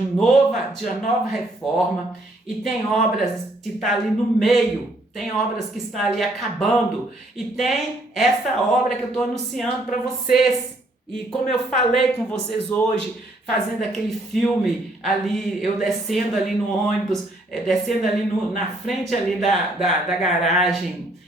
uma nova reforma, e tem obras que está ali no meio, tem obras que está ali acabando, e tem essa obra que eu estou anunciando para vocês. E como eu falei com vocês hoje, fazendo aquele filme ali, eu descendo ali no ônibus, descendo ali na frente ali da garagem,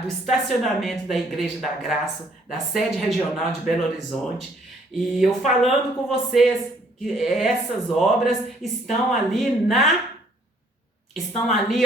do estacionamento da Igreja da Graça, da sede regional de Belo Horizonte, e eu falando com vocês que essas obras estão ali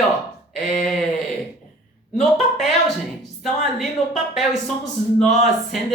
ó, no papel, gente, estão ali no papel, e somos nós. Que lindo,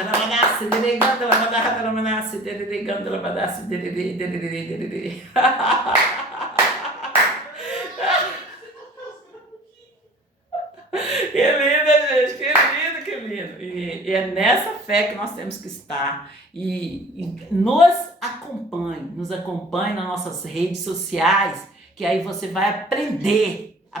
gente, que lindo. E é nessa fé que nós temos que estar. E nos acompanhe nas nossas redes sociais, que aí você vai aprender a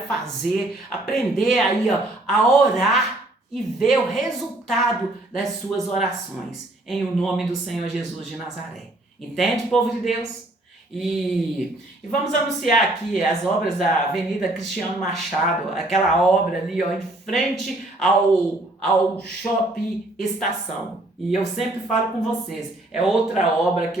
fazer, aprender aí, ó, a orar e ver o resultado das suas orações, em o nome do Senhor Jesus de Nazaré. Entende, povo de Deus? E vamos anunciar aqui as obras da Avenida Cristiano Machado, aquela obra ali, ó, em frente ao Shopping Estação. E eu sempre falo com vocês, é outra obra que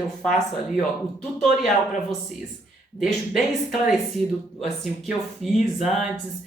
eu faço ali, ó, o tutorial para vocês. Deixo bem esclarecido assim, o que eu fiz antes,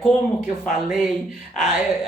como que eu falei,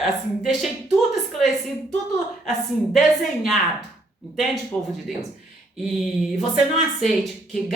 assim, deixei tudo esclarecido, tudo assim, desenhado. Entende, povo de Deus? E você não aceite que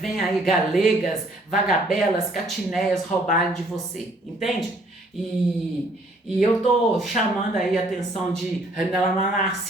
venha aí galegas, vagabelas, catinéias roubarem de você, entende? E eu tô chamando aí a atenção de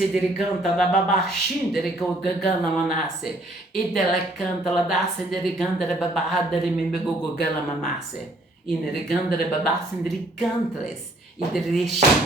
dericanta da babachim dericogana manasse e delecanta la da dericanta da babahada de mimegogogala manasse e neriganda da babassin dericantres e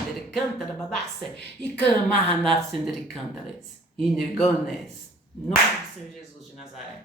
dericanta da babasse e camahanassin dericantres e nergones. Em nome do Senhor Jesus de Nazaré.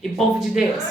E povo de Deus,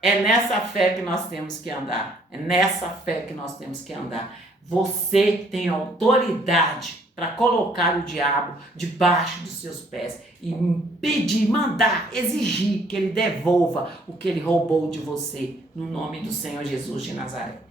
é nessa fé que nós temos que andar. É nessa fé que nós temos que andar. Você tem autoridade para colocar o diabo debaixo dos seus pés e pedir, mandar, exigir que ele devolva o que ele roubou de você, no nome do Senhor Jesus de Nazaré.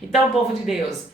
Então, povo de Deus,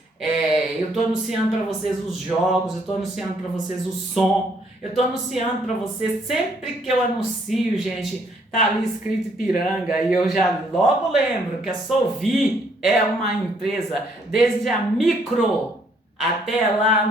eu estou anunciando para vocês os jogos, eu estou anunciando para vocês o som, eu estou anunciando para vocês, sempre que eu anuncio, gente, tá ali escrito Ipiranga, e eu já logo lembro que a Solvi é uma empresa, desde a micro até lá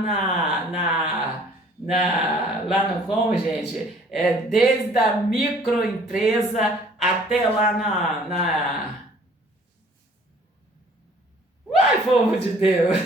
lá no como, gente? Desde a microempresa até lá Ai, povo de Deus!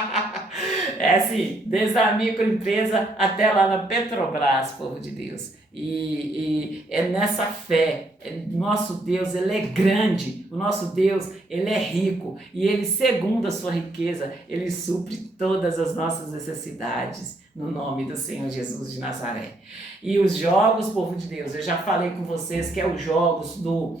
É assim, desde a microempresa até lá na Petrobras, povo de Deus. E é nessa fé, nosso Deus, ele é grande, o nosso Deus, ele é rico, e ele, segundo a sua riqueza, ele supre todas as nossas necessidades, no nome do Senhor Jesus de Nazaré. E os jogos, povo de Deus, eu já falei com vocês que é os jogos do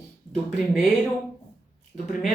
primeiro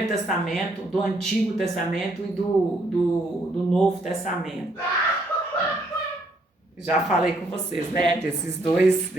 Testamento, do Antigo Testamento e do Novo Testamento. Já falei com vocês, né, desses dois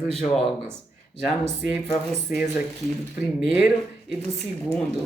dos jogos. Já anunciei para vocês aqui do primeiro e do segundo.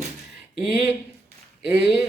E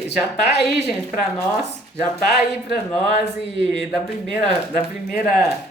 já tá aí, gente, para nós. Já tá aí para nós, e da primeira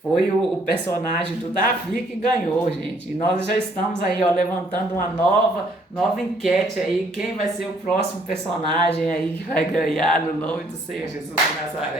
foi o personagem do Davi que ganhou, gente. E nós já estamos aí, ó, levantando uma nova enquete aí. Quem vai ser o próximo personagem aí que vai ganhar, no nome do Senhor Jesus de Nazaré?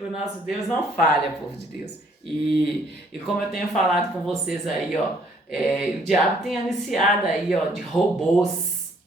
O nosso Deus não falha, povo de Deus. E como eu tenho falado com vocês aí, ó, o diabo tem anunciado aí, ó, de robôs.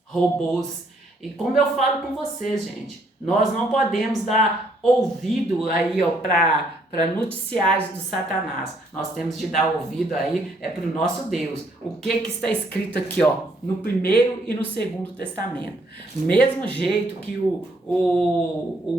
E como eu falo com vocês, gente, nós não podemos dar ouvido aí, ó, para noticiários do Satanás. Nós temos de dar ouvido aí para o nosso Deus. O que está escrito aqui, ó, no Primeiro e no Segundo Testamento. Mesmo jeito que o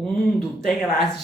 mundo tem lá a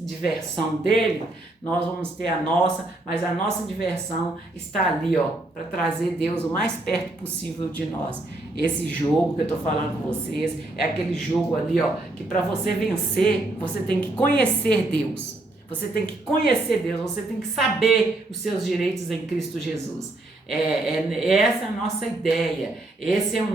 diversão dele, nós vamos ter a nossa, mas a nossa diversão está ali, ó, para trazer Deus o mais perto possível de nós. Esse jogo que eu estou falando com vocês é aquele jogo ali, ó, que para você vencer, você tem que conhecer Deus. Você tem que conhecer Deus, você tem que saber os seus direitos em Cristo Jesus. Essa é a nossa ideia, esse é o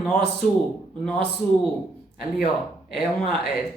nosso ali, ó,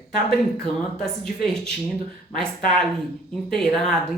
tá brincando, tá se divertindo, mas tá ali inteirado,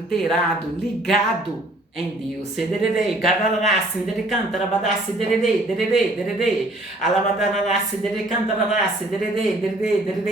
ligado em Deus. Cedererei, gadará, cindere cantarabadá, cedererei, dererei, alabadará, cedere cantarabadá, cedererei, dererei,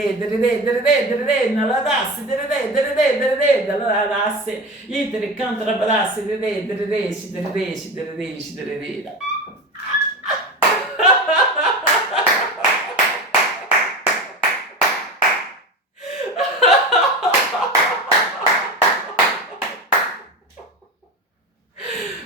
naladá, cedererei, dererei, dalará, itere cantarabadá, cedererei, dererei.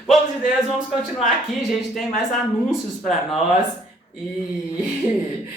Povo de Deus, vamos continuar aqui, gente. Tem mais anúncios para nós e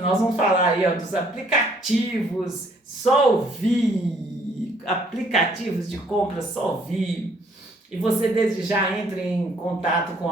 nós vamos falar aí, ó, dos aplicativos Solvi, aplicativos de compra Solvi. E você desde já entre em contato com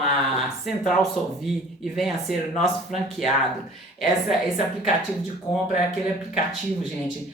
a Central Solvi e venha ser o nosso franqueado. Esse aplicativo de compra é aquele aplicativo, gente,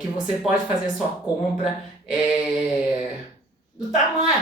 que você pode fazer sua compra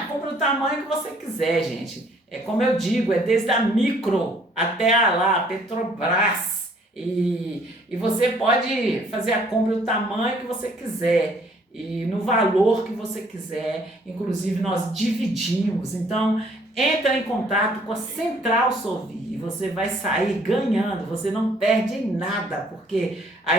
compra do tamanho que você quiser, gente. Como eu digo, desde a micro até a Petrobras. E você pode fazer a compra do tamanho que você quiser e no valor que você quiser. Inclusive, nós dividimos. Então, entra em contato com a Central Solvi e você vai sair ganhando. Você não perde nada, porque a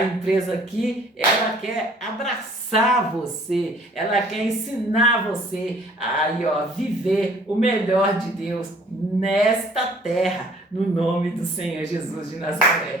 empresa aqui, ela quer abraçar você, ela quer ensinar você a viver o melhor de Deus nesta terra, no nome do Senhor Jesus de Nazaré.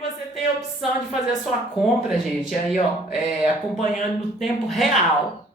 Você tem a opção de fazer a sua compra, gente, aí, ó, acompanhando no tempo real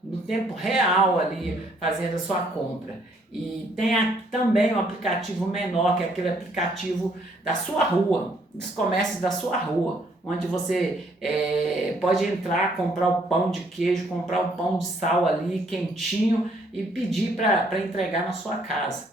ali, fazendo a sua compra. E tem também um aplicativo menor, que é aquele aplicativo da sua rua, dos comércios da sua rua. onde você pode entrar, comprar o pão de queijo, comprar o pão de sal ali, quentinho, e pedir para entregar na sua casa.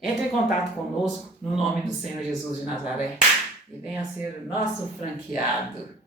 Entre em contato conosco, no nome do Senhor Jesus de Nazaré, e venha ser o nosso franqueado.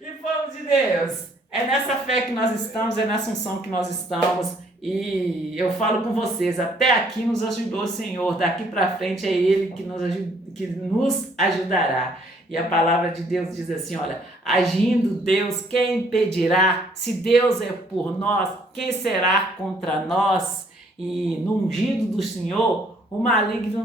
E povo de Deus, é nessa fé que nós estamos, é nessa unção que nós estamos, e eu falo com vocês, até aqui nos ajudou o Senhor, daqui para frente é Ele que nos ajudará. E a palavra de Deus diz assim, olha, agindo Deus, quem impedirá? Se Deus é por nós, quem será contra nós? E no ungido do Senhor, o maligno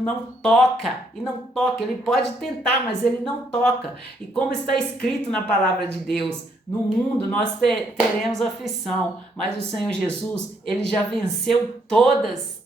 não toca, e não toca, ele pode tentar, mas ele não toca. E como está escrito na palavra de Deus, no mundo nós teremos aflição, mas o Senhor Jesus, ele já venceu todas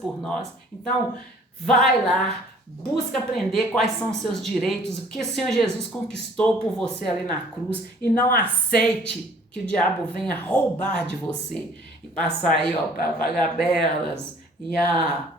por nós. Então, vai lá, busca aprender quais são os seus direitos, o que o Senhor Jesus conquistou por você ali na cruz, e não aceite que o diabo venha roubar de você e passar aí para vagabelas,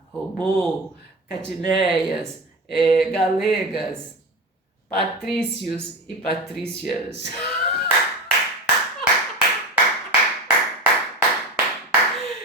robô, catineias, galegas, patrícios e patrícias.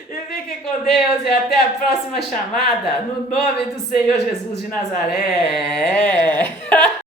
E fiquem com Deus e até a próxima chamada, no nome do Senhor Jesus de Nazaré.